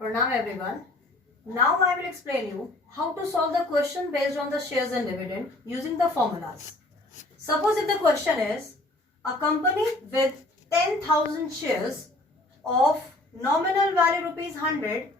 Pranam everyone. Now I will explain you how to solve the question based on the shares and dividend using the formulas. Suppose if the question is a company with 10,000 shares of nominal value rupees 100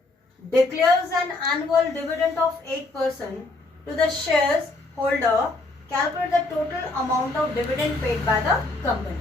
declares an annual dividend of 8% to the shares holder, calculate the total amount of dividend paid by the company.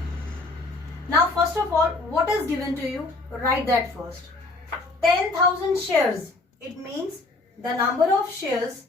Now first of all, what is given to you? Write that first. 10,000 shares. It means the number of shares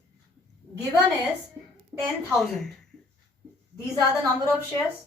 given is 10,000. These are the number of shares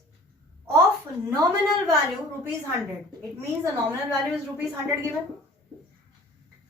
of nominal value rupees 100. It means the nominal value is rupees 100 given.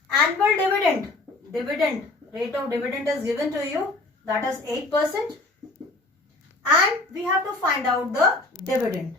Annual dividend, rate of dividend is given to you, that is 8%. And we have to find out the dividend.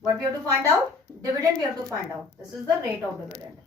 What we have to find out? Dividend we have to find out. This is the rate of dividend.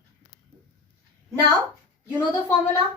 Now, you know the formula.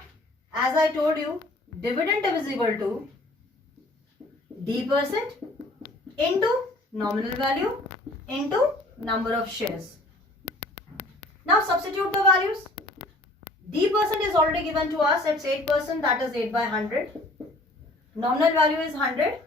As I told you, dividend is equal to D% into nominal value into number of shares. Now, substitute the values. D% is already given to us. It's 8%. That is 8 by 100. Nominal value is 100.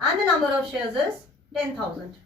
And the number of shares is 10,000.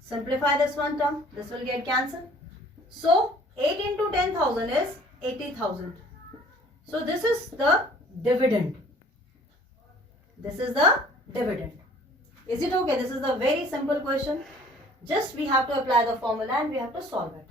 Simplify this one term. This will get cancelled. So, 8 into 10,000 is 80,000. So, this is the dividend. This is the dividend. Is it okay? This is a very simple question. Just we have to apply the formula and we have to solve it.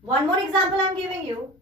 One more example I am giving you.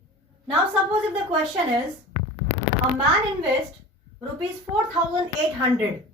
Now, suppose if the question is, a man invests rupees 4,800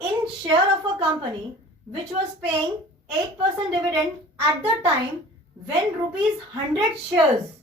in share of a company which was paying 8% dividend at the time when rupees 100 shares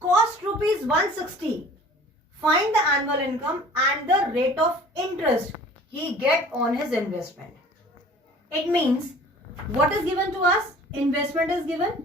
cost rupees 160. Find the annual income and the rate of interest he get on his investment. It means what is given to us? Investment is given.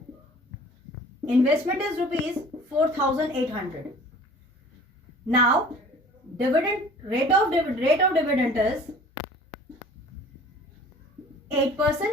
Investment is rupees 4,800. Now, rate of dividend is 8%.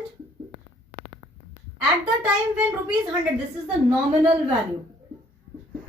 At the time when rupees 100, this is the nominal value,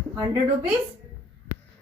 100 rupees,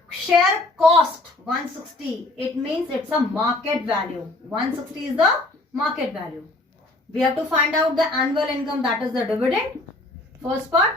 share cost 160. It means it's a market value. 160 is the market value. We have to find out the annual income, that is the dividend, first part.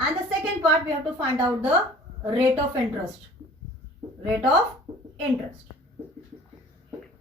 And the second part, we have to find out the rate of interest. Rate of interest.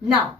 Now,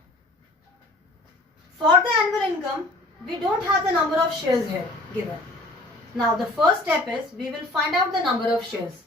for the annual income, we don't have the number of shares here given. Now, the first step is we will find out the number of shares.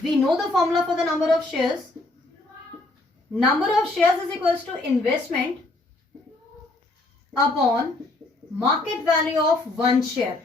We know the formula for the number of shares. Number of shares is equals to investment upon market value of one share.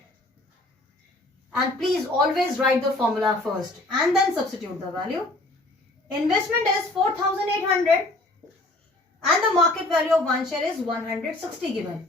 And please always write the formula first and then substitute the value. Investment is 4,800 and the market value of one share is 160 given.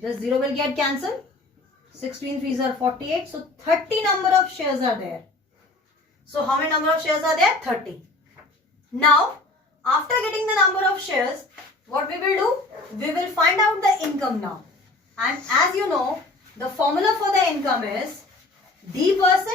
This 0 will get cancelled. 16 3s are 48. So 30 number of shares are there. So how many number of shares are there? 30. Now, after getting the number of shares, what we will do? We will find out the income now. And as you know, the formula for the income is D%.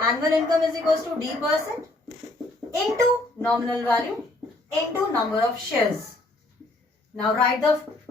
Annual income is equals to D% into nominal value into number of shares. Now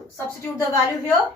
substitute the value here.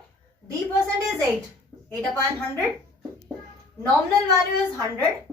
D% is 8. 8 upon 100. Nominal value is 100.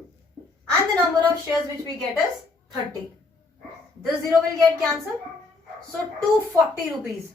And the number of shares which we get is 30. This 0 will get cancelled. So 240 rupees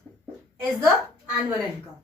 is the annual income.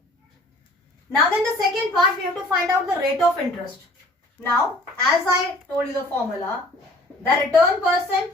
Now then the second part, we have to find out the rate of interest. Now, as I told you the formula, the return percent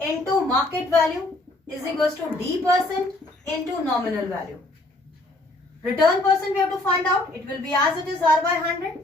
into market value is equals to D% into nominal value. Return percent we have to find out. It will be as it is R by 100.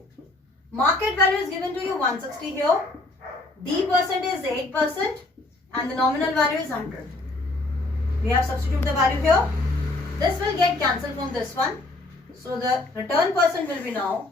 Market value is given to you 160 here. D% is 8% and the nominal value is 100. We have substituted the value here. This will get cancelled from this one. So the return percent will be now,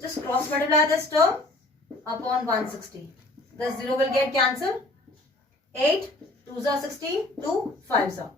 just cross multiply this term upon 160. This 0 will get cancelled. 8, 2s are 16, 2, 5s are.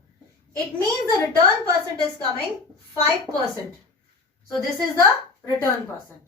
It means the return percent is coming 5%. So this is the return percent.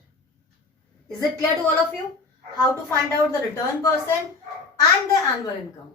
Is it clear to all of you? How to find out the return percent and the annual income.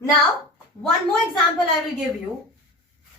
Now, one more example I will give you.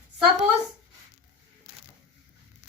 Suppose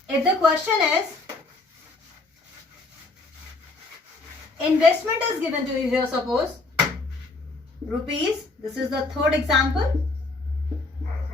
if the question is investment is given to you here, suppose rupees, this is the third example.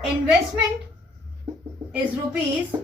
Investment is rupees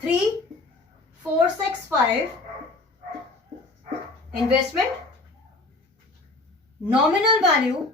3465. Investment. Nominal value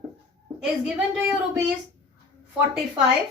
is given to you rupees 45.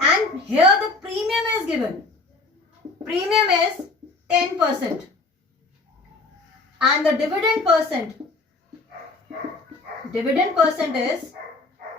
And here the premium is given. Premium is 10%. And the dividend percent is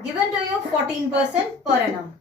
given to you 14% per annum.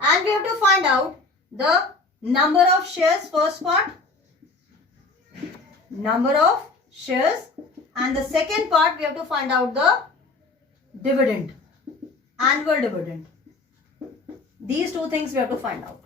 And we have to find out the number of shares, first part. Number of shares. And the second part, we have to find out the dividend. Annual dividend. These two things we have to find out.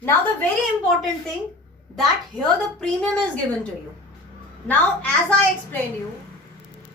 Now the very important thing, that here the premium is given to you. Now as I explained you,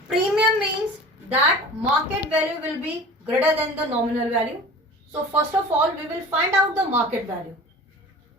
premium means that market value will be greater than the nominal value. So first of all, we will find out the market value.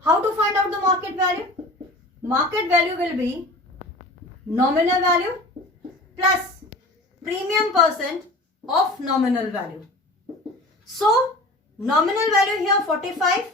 How to find out the market value? Market value will be nominal value plus premium percent of nominal value. So nominal value here 45,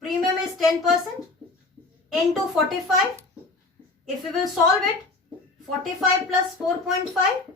premium is 10% into 45. If we will solve it, 45 plus 4.5,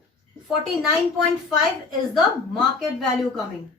49.5 is the market value coming.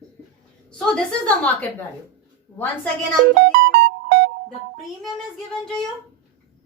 So this is the market value. Once again I am telling you, the premium is given to you.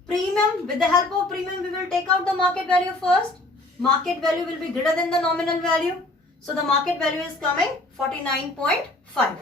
Premium, with the help of premium, we will take out the market value first. Market value will be greater than the nominal value. So the market value is coming 49.5.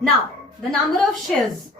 Now, the number of shares.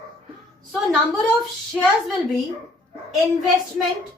So number of shares will be investment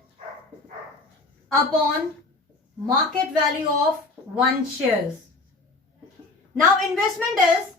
upon market value of 1 shares. Now investment is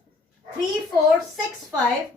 3465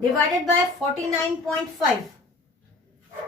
divided by 49.5.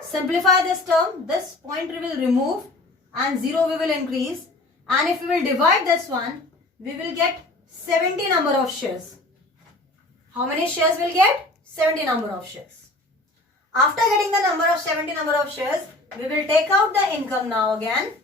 Simplify this term. This point we will remove and 0 we will increase. And if we will divide this one, we will get 70 number of shares. How many shares will get? 70 number of shares. After getting the 70 number of shares, we will take out the income now again.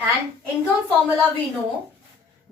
And income formula we know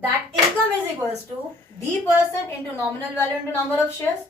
that income is equals to D percent into nominal value into number of shares.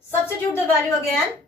Substitute the value again.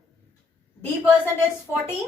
D percent is 14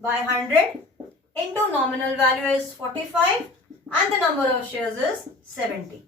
by 100 into nominal value is 45 and the number of shares is 70.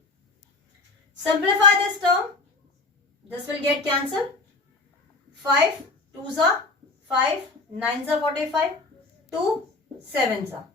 Simplify this term. This will get cancelled. 5 2s are 5, 9s are 45, 2 7s are.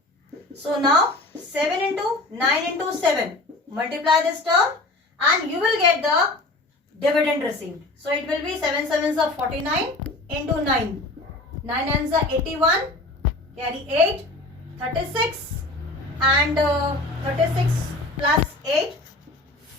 So now 7 into 9 into 7. Multiply this term and you will get the dividend received. So it will be 7 7s are 49 into 9. 9 9s are 81. Carry 8. 36. And 36 plus 8.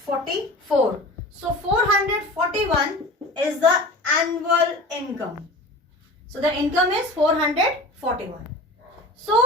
44. So 441 is the annual income. So the income is 441. So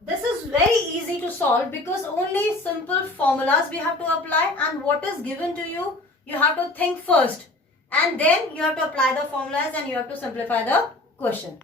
this is very easy to solve because only simple formulas we have to apply, and what is given to you, you have to think first and then you have to apply the formulas and you have to simplify the question.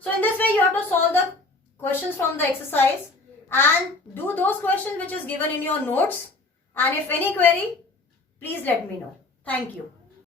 So in this way you have to solve the questions from the exercise and do those questions which is given in your notes, and if any query, please let me know. Thank you.